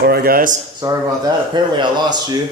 Alright guys, sorry about that. Apparently I lost you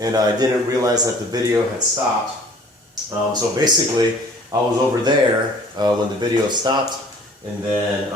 and I didn't realize that the video had stopped. So basically I was over there when the video stopped, and then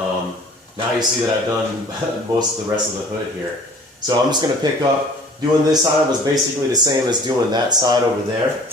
now you see that I've done most of the rest of the hood here. So I'm just going to pick up. Doing this side was basically the same as doing that side over there.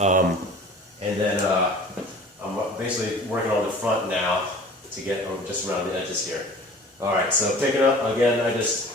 And then I'm basically working on the front now to get just around the edges here. Alright, so picking up again, I just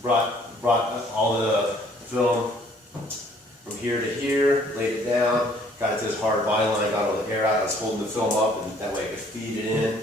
brought all the film from here to here, laid it down, got it to this hard vinyl, and I got all the air out. I was holding the film up, and that way I could feed it in.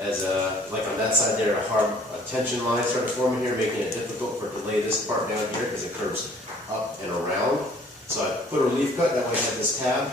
As like on that side there, a tension line started forming here, making it difficult for it to lay this part down here because it curves up and around. So I put a relief cut, that way I had this tab,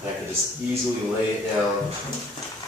and I could just easily lay it down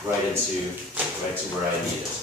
right to where I need it.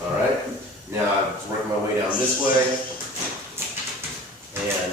Alright, now I'm working my way down this way, and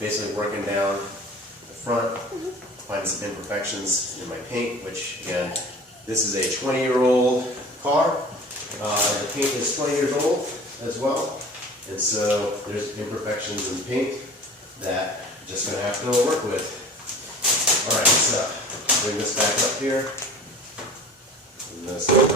basically working down the front, finding some imperfections in my paint, which again, this is a 20-year-old car. The paint is 20 years old as well, and so there's imperfections in paint that I'm just going to have to work with. Alright, so bring this back up here. I'm going to start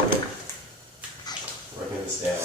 working this down.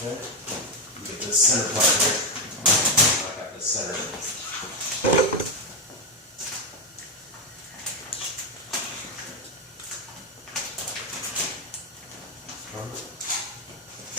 Okay, get this center part here. I got this center.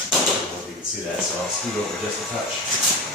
I don't know if you can see that, so I'll scoot over just a touch.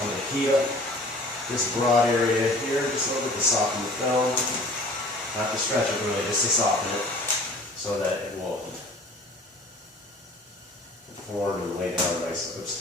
I'm going to heat up this broad area here just a little bit to soften the film. Not to stretch it really, just to soften it so that it will form and lay down nice. Oops.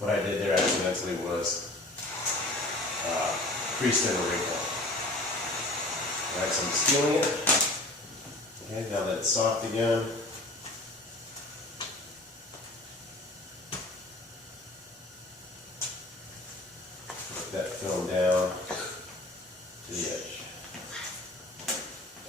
What I did there accidentally was crease in a wrinkle. Alright, so I'm just feeling it. Okay, now that it's soft again. Put that film down to the edge.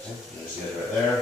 Okay, there's the edge right there.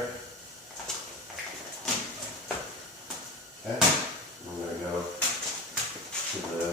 Okay, I'm going to go to the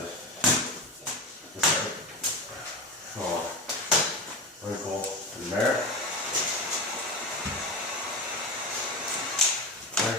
wrinkle in there. Okay,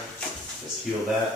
just heal that.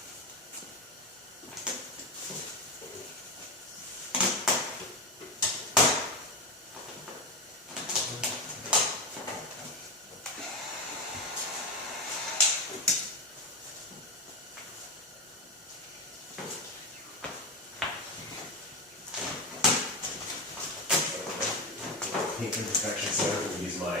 Paint imperfection, so I'm going to use my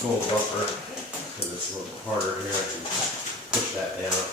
gold bumper because it's a little harder here. I can push that down.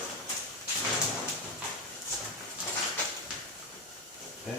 Okay.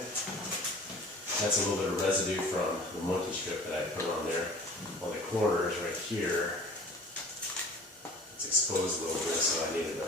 That's a little bit of residue from the monkey strip that I put on there. On the corners right here, it's exposed a little bit, so I needed to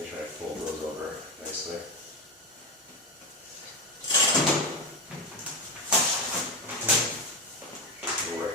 make sure I fold those over nicely.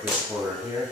This corner here.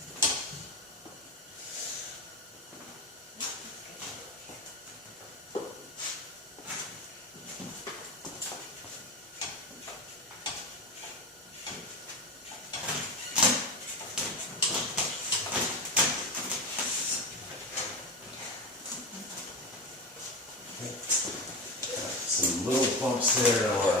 Some little bumps there, I want to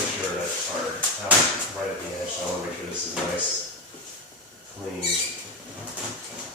make sure that are out. I want to make sure this is nice, clean.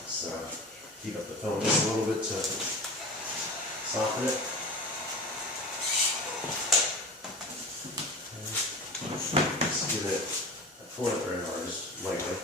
So heat up the film just a little bit to soften it. Just give it a flip very hard, just lightly.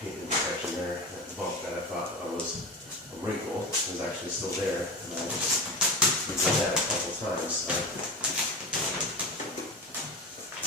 Paint imperfection there, that bump that I thought was a wrinkle is actually still there, and I just did that a couple times. So.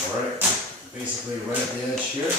All right, basically right at the edge here.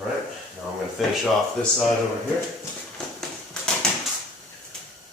Alright, now I'm going to finish off this side over here.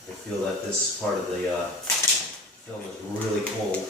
I feel that this part of the film is really cold.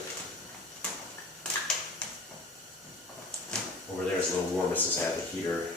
Over there is a little warm, it's just had the heater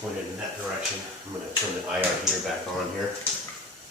pointed in that direction. I'm going to turn the IR heater back on here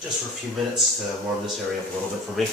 just for a few minutes to warm this area up a little bit for me.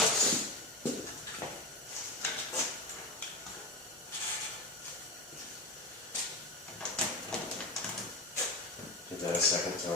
Give that a second to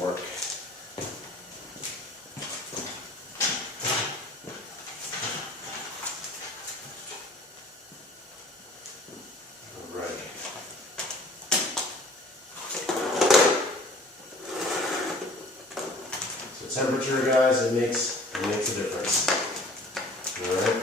work. Alright. So temperature, guys, it makes a difference. Alright.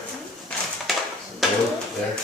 So boom, there.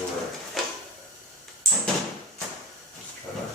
Alright. Try to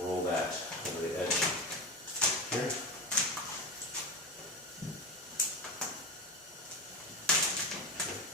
roll that over the edge here.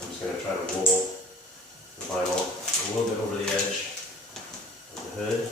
I'm just going to try to roll the vinyl a little bit over the edge of the hood.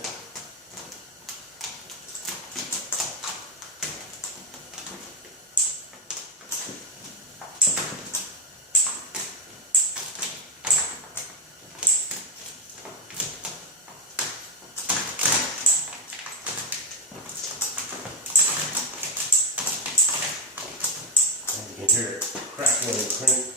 You can hear it crackling and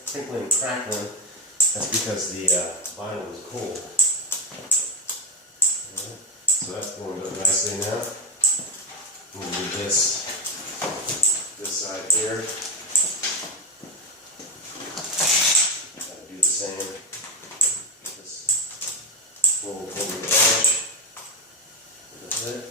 crinkling and crackling. That's because the vinyl is cold. Right. So that's going up nicely now. We'll do this side here. Gotta do the same. This roll over the edge of the hood.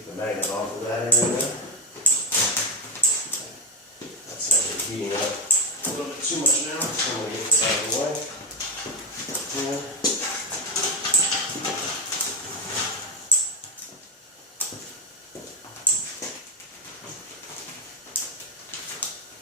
The magnet off of that area. That's actually heating up a little bit too much now, so I'm going to get this out of the way. Yeah.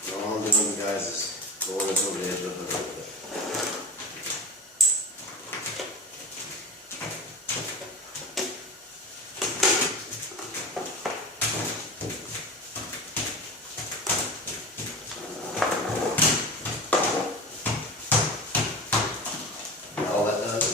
So all I'm doing, guys, is rolling this over the edge of the hood.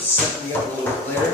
Set me up a little bit later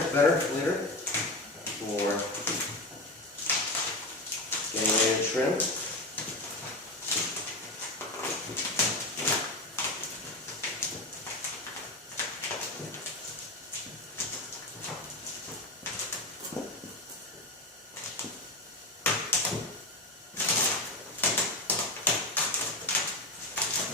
for getting ready to trim.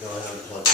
Go ahead and plug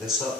this up.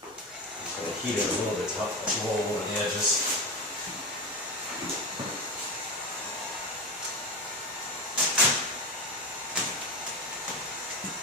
I'm going to heat it a little bit tough, roll over the edges.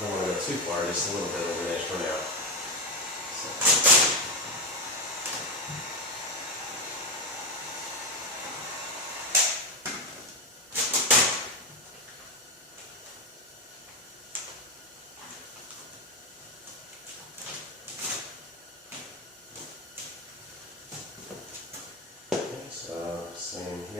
Don't want to go too far, just a little bit over the edge for now.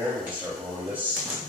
here. I'm going to start rolling this.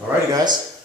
Alrighty guys,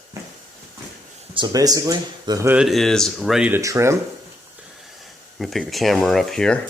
so basically the hood is ready to trim. Let me pick the camera up here.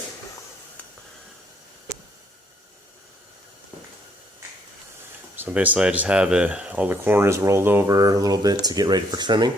So basically I just have all the corners rolled over a little bit to get ready for trimming.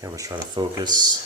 Camera's trying to focus.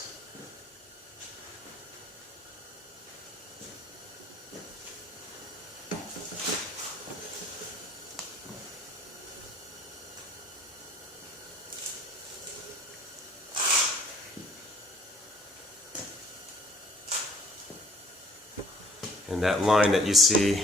And that line that you see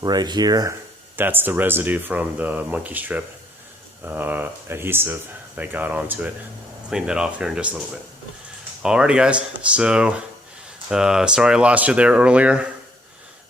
right here, that's the residue from the monkey strip adhesive that got onto it. Clean that off here in just a little bit. Alrighty guys, so sorry I lost you there earlier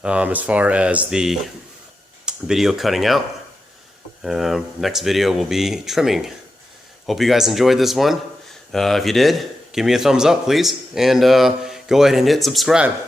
as far as the video cutting out. Next video will be trimming. Hope you guys enjoyed this one. If you did, give me a thumbs up please, and go ahead and hit subscribe.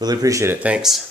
Really appreciate it. Thanks.